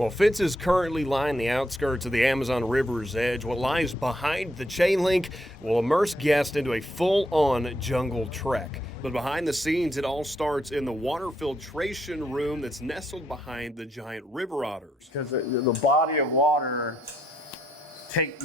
Well, fences currently line the outskirts of the Amazon River's edge. What lies behind the chain link will immerse guests into a full-on jungle trek. But behind the scenes, it all starts in the water filtration room that's nestled behind the giant river otters. Because the body of water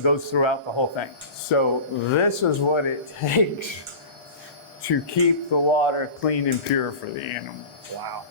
goes throughout the whole thing. So this is what it takes to keep the water clean and pure for the animals. Wow.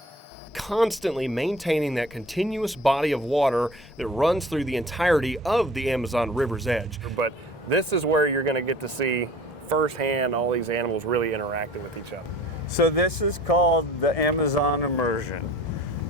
Constantly maintaining that continuous body of water that runs through the entirety of the Amazon River's edge. But this is where you're going to get to see firsthand all these animals really interacting with each other. So this is called the Amazon immersion,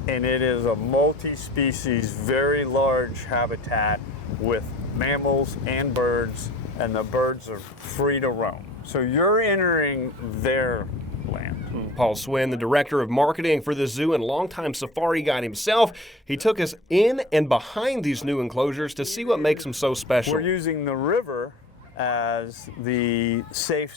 and it is a multi-species, very large habitat with mammals and birds, and the birds are free to roam. So you're entering their land. Paul Swin, the director of marketing for the zoo and longtime safari guide himself, he took us in and behind these new enclosures to see what makes them so special. We're using the river as the safe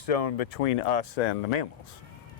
zone between us and the mammals,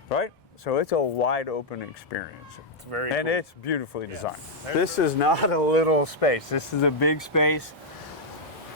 right? So it's a wide open experience. It's very and cool. It's beautifully designed. Yes. This is not a little space. This is a big space,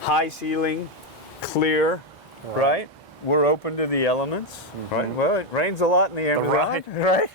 high ceiling, clear, right? We're open to the elements, right? Well, it rains a lot in the Amazon, right?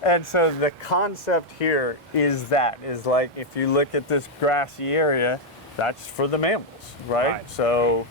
And so the concept here is like if you look at this grassy area, that's for the mammals, right? So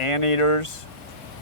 anteaters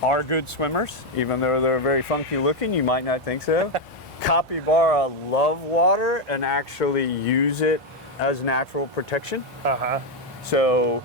are good swimmers, even though they're very funky looking. You might not think so. Capybara love water and actually use it as natural protection. So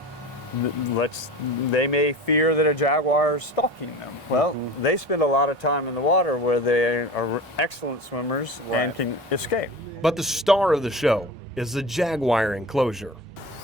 they may fear that a jaguar is stalking them. Well, they spend a lot of time in the water where they are excellent swimmers and can escape. But the star of the show is the Jaguar enclosure.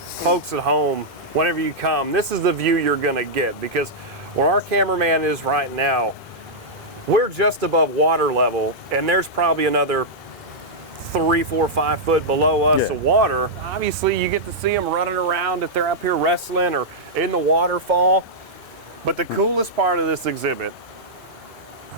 Folks at home, whenever you come, this is the view you're gonna get, because where our cameraman is right now, we're just above water level, and there's probably another 3, 4, 5 foot below us of water. Obviously, you get to see them running around if they're up here wrestling or in the waterfall. But the coolest part of this exhibit,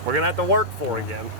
we're gonna have to work for again.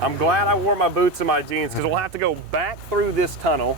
I'm glad I wore my boots and my jeans, because we'll have to go back through this tunnel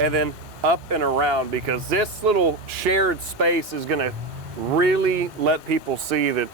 and then up and around, because this little shared space is gonna really let people see that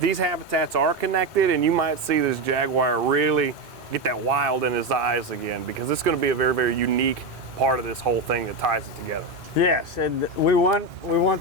these habitats are connected, and you might see this jaguar really get that wild in his eyes again, because it's going to be a very, very unique part of this whole thing that ties it together. Yes, and we want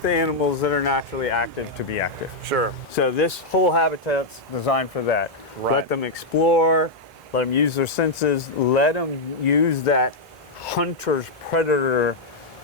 the animals that are naturally active to be active. Sure. So this whole habitat's designed for that. Right. Let them explore, let them use their senses, let them use that hunter's predator,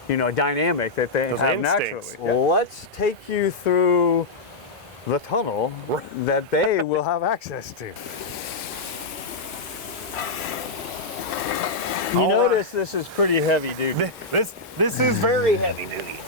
dynamic that they have naturally. Let's take you through the tunnel that they will have access to. You notice this is pretty heavy duty. This is very heavy duty.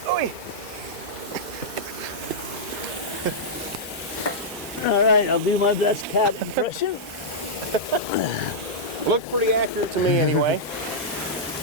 All right, I'll do my best cat impression. Looked pretty accurate to me anyway.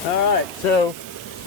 All right, so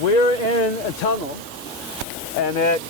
we're in a tunnel, and at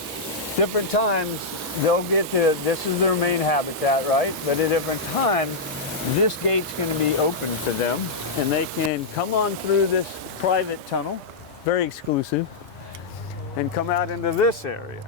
different times they'll get to, this is their main habitat, right? But at different times, this gate's going to be open to them, and they can come on through this private tunnel, very exclusive, and come out into this area.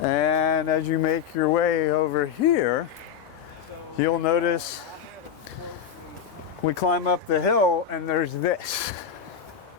And as you make your way over here, you'll notice we climb up the hill, and there's this.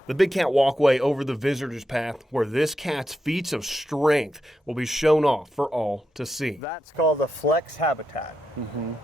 The big cat walkway over the visitor's path, where this cat's feats of strength will be shown off for all to see. That's called the flex habitat.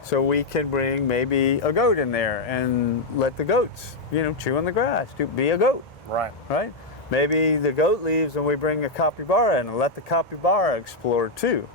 So we can bring maybe a goat in there and let the goats, chew on the grass, be a goat. Right? Maybe the goat leaves and we bring a capybara in and let the capybara explore too.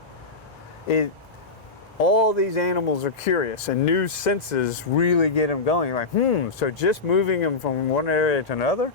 All these animals are curious, and new senses really get them going. Like, so just moving them from one area to another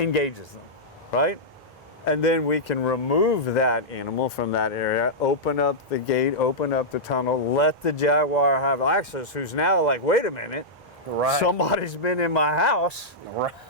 engages them, right? And then we can remove that animal from that area, open up the gate, open up the tunnel, let the jaguar have access, who's now like, wait a minute, somebody's been in my house,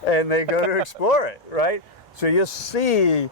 and they go to explore it, right? So you'll see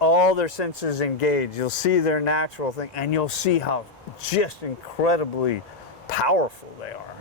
all their senses engage. You'll see their natural thing, and you'll see how just incredibly powerful they are,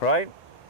right?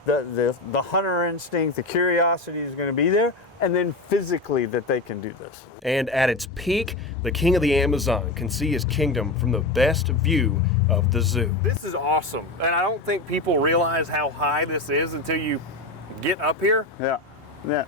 the hunter instinct, the curiosity is going to be there, and then physically that they can do this. And at its peak, the king of the Amazon can see his kingdom from the best view of the zoo. This is awesome, and I don't think people realize how high this is until you get up here. Yeah, yeah.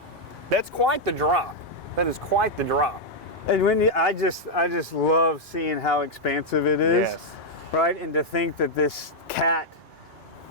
That's quite the drop. That is quite the drop. And I just love seeing how expansive it is. Yes. Right, and to think that this cat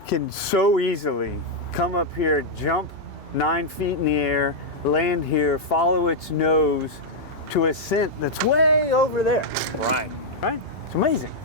can so easily come up here, jump 9 feet in the air, land here, follow its nose to a scent that's way over there. Right. Right? It's amazing.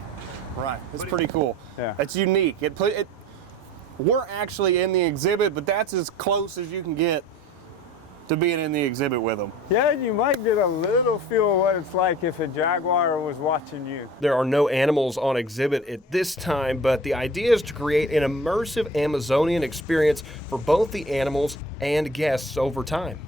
Right. It's pretty cool. Yeah. It's unique. We're actually in the exhibit, but that's as close as you can get to being in the exhibit with them. Yeah, you might get a little feel of what it's like if a jaguar was watching you. There are no animals on exhibit at this time, but the idea is to create an immersive Amazonian experience for both the animals and guests over time.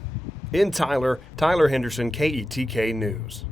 In Tyler Henderson, KETK News.